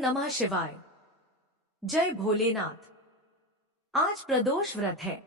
नमः शिवाय। जय भोलेनाथ। आज प्रदोष व्रत है।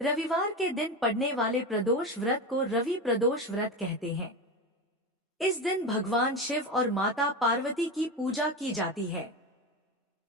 रविवार के दिन पड़ने वाले प्रदोष व्रत को रवि प्रदोष व्रत कहते हैं। इस दिन भगवान शिव और माता पार्वती की पूजा की जाती है।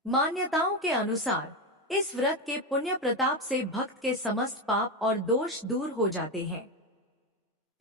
मान्यताओं के अनुसार इस व्रत के पुण्य प्रताप से भक्त के समस्त पाप और दोष दूर हो जाते हैं।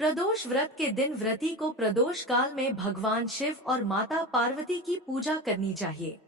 प्रदोष व्रत के दिन व्रती को प्रदोष काल में भगवान शिव और माता पार्वती की पूजा करनी चाहिए।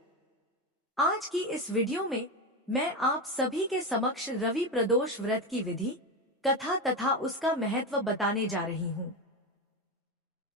आज की इस वीडियो में मैं आप सभी के समक्ष रवि प्रदोष व्रत की विधि, कथा तथा उसका महत्व बताने जा रही हूँ।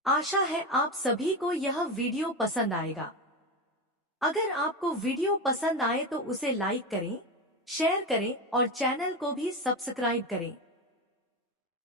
आशा है आप सभी को यह वीडियो पसंद आएगा। अगर आपको वीडियो पसंद आए तो उसे लाइक करें, शेयर करें और चैनल को भी सब्सक्राइब करें।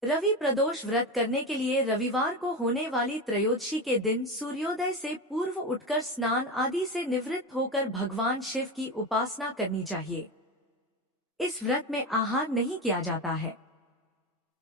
रवि प्रदोष व्रत करने के लिए रविवार को होने वाली त्रयोदशी के दिन सूर्योदय से पूर्व उठकर स्नान आदि से निवृत्त होकर भगवान शिव की उपासना करनी चाहिए। इस व्रत में आहार नहीं किया जाता है।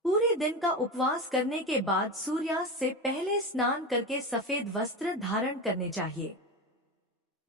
पूरे दिन का उपवास करने के बाद सूर्यास्त से पहले स्नान करके सफेद वस्त्र धारण करने चाहिए।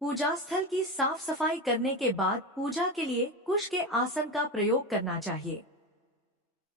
पूजा स्थल की साफ सफाई करने के बाद पूजा के लिए कुश के आसन का प्रयोग करना चाहिए।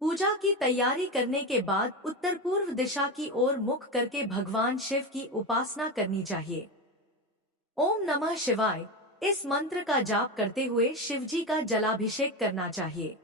पूजा की तैयारी करने के बाद उत्तर पूर्व दिशा की ओर मुख करके भगवान शिव की उपासना करनी चाहिए। ओम नमः शिवाय इस मंत्र का जाप करते हुए शिवजी का जलाभिषेक करना चाहिए।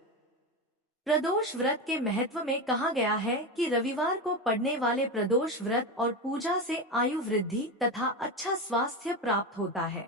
प्रदोष व्रत के महत्व में कहा गया है कि रविवार को पड़ने वाले प्रदोष व्रत और पूजा से आयु वृद्धि तथा अच्छा स्वास्थ्य प्राप्त होता है।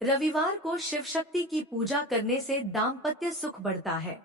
रविवार को शिव शक्ति की पूजा करने से दाम्पत्य सुख बढ़ता है।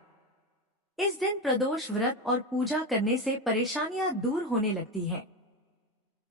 इस दिन प्रदोष व्रत और पूजा करने से परेशानियां दूर होने लगती हैं।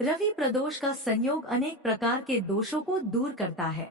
रवि प्रदोष का संयोग अनेक प्रकार के दोषों को दूर करता है।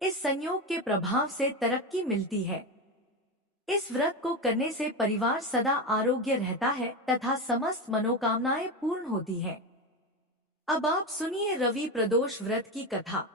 इस संयोग के प्रभाव से तरक्की मिलती है। इस व्रत को करने से परिवार सदा आरोग्य रहता है तथा समस्त मनोकामनाएं पूर्ण होती है। अब आप सुनिए रवि प्रदोष व्रत की कथा।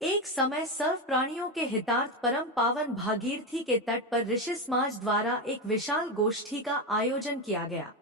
एक समय सर्व प्राणियों के हितार्थ परम पावन भागीरथी के तट पर ऋषि समाज द्वारा एक विशाल गोष्ठी का आयोजन किया गया।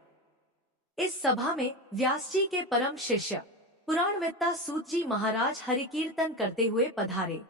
इस सभा में व्यास जी के परम शिष्य पुराणवेत्ता सूत जी महाराज हरिकीर्तन करते हुए पधारे।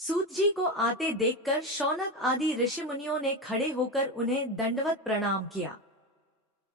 सूत जी को आते देखकर शौनक आदि ऋषि मुनियों ने खड़े होकर उन्हें दंडवत प्रणाम किया।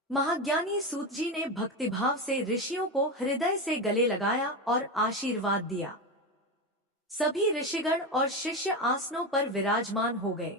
महाज्ञानी सूत जी ने भक्तिभाव से ऋषियों को हृदय से गले लगाया और आशीर्वाद दिया। सभी ऋषिगण और शिष्य आसनों पर विराजमान हो गए।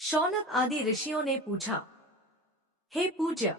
शौनक आदि ऋषियों ने पूछा, हे पूज्य,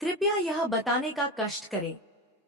कृपया यह बताने का कष्ट करें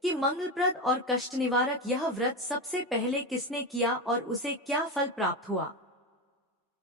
कि मंगलप्रद और कष्ट निवारक यह व्रत सबसे पहले किसने किया और उसे क्या फल प्राप्त हुआ।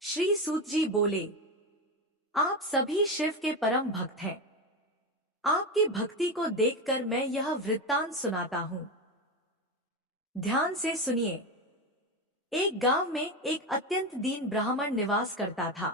श्री सूत जी बोले, आप सभी शिव के परम भक्त हैं। आपकी भक्ति को देखकर मैं यह वृत्तांत सुनाता हूँ। ध्यान से सुनिए। एक गांव में एक अत्यंत दीन ब्राह्मण निवास करता था।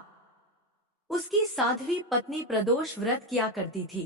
उसकी साध्वी पत्नी प्रदोष व्रत किया करती थी।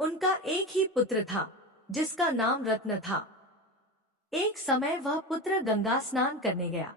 उनका एक ही पुत्र था जिसका नाम रत्न था। एक समय वह पुत्र गंगा स्नान करने गया।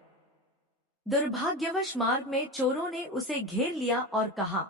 दुर्भाग्यवश मार्ग में चोरों ने उसे घेर लिया और कहा,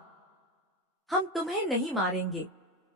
हम तुम्हें नहीं मारेंगे,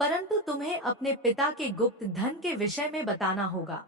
परंतु तुम्हें अपने पिता के गुप्त धन के विषय में बताना होगा।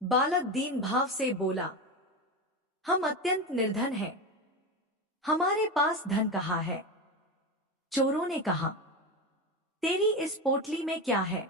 बालक दीन भाव से बोला, हम अत्यंत निर्धन हैं, हमारे पास धन कहाँ है। चोरों ने कहा, तेरी इस पोटली में क्या है।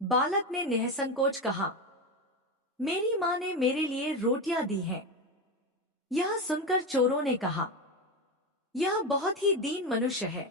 बालक ने निःसंकोच कहा, मेरी माँ ने मेरे लिए रोटियां दी हैं। यह सुनकर चोरों ने कहा, यह बहुत ही दीन मनुष्य है,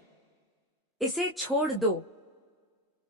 इसे छोड़ दो।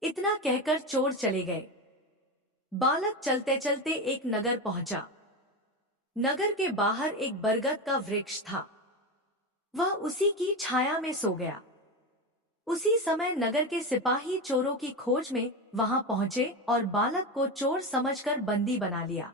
इतना कहकर चोर चले गए। बालक चलते चलते एक नगर पहुंचा। नगर के बाहर एक बरगद का वृक्ष था। वह उसी की छाया में सो गया। उसी समय नगर के सिपाही चोरों की खोज में वहां पहुंचे और बालक को चोर समझकर बंदी बना लिया।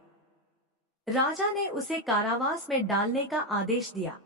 राजा ने उसे कारावास में डालने का आदेश दिया।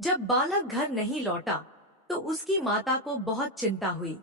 जब बालक घर नहीं लौटा तो उसकी माता को बहुत चिंता हुई।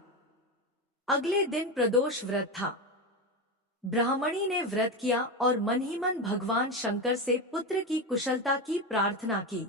अगले दिन प्रदोष व्रत था। ब्राह्मणी ने व्रत किया और मन ही मन भगवान शंकर से पुत्र की कुशलता की प्रार्थना की।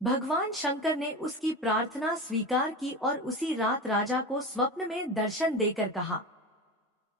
भगवान शंकर ने उसकी प्रार्थना स्वीकार की और उसी रात राजा को स्वप्न में दर्शन देकर कहा,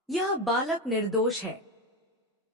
यह बालक निर्दोष है,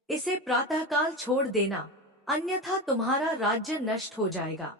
इसे प्रातःकाल छोड़ देना, अन्यथा तुम्हारा राज्य नष्ट हो जाएगा।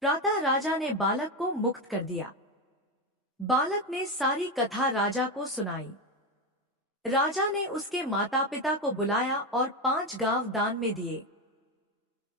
प्रातः राजा ने बालक को मुक्त कर दिया। बालक ने सारी कथा राजा को सुनाई। राजा ने उसके माता पिता को बुलाया और 5 गांव दान में दिए।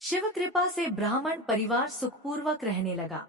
शिव कृपा से ब्राह्मण परिवार सुखपूर्वक रहने लगा।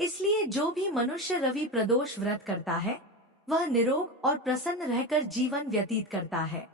इसलिए जो भी मनुष्य रवि प्रदोष व्रत करता है वह निरोग और प्रसन्न रहकर जीवन व्यतीत करता है।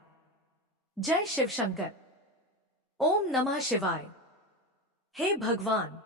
जय शिव शंकर। ओम नमः शिवाय। हे भगवान,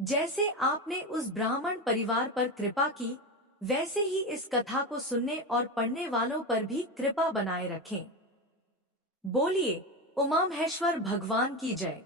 जैसे आपने उस ब्राह्मण परिवार पर कृपा की, वैसे ही इस कथा को सुनने और पढ़ने वालों पर भी कृपा बनाए रखें। बोलिए उमा महेश्वर भगवान की जय।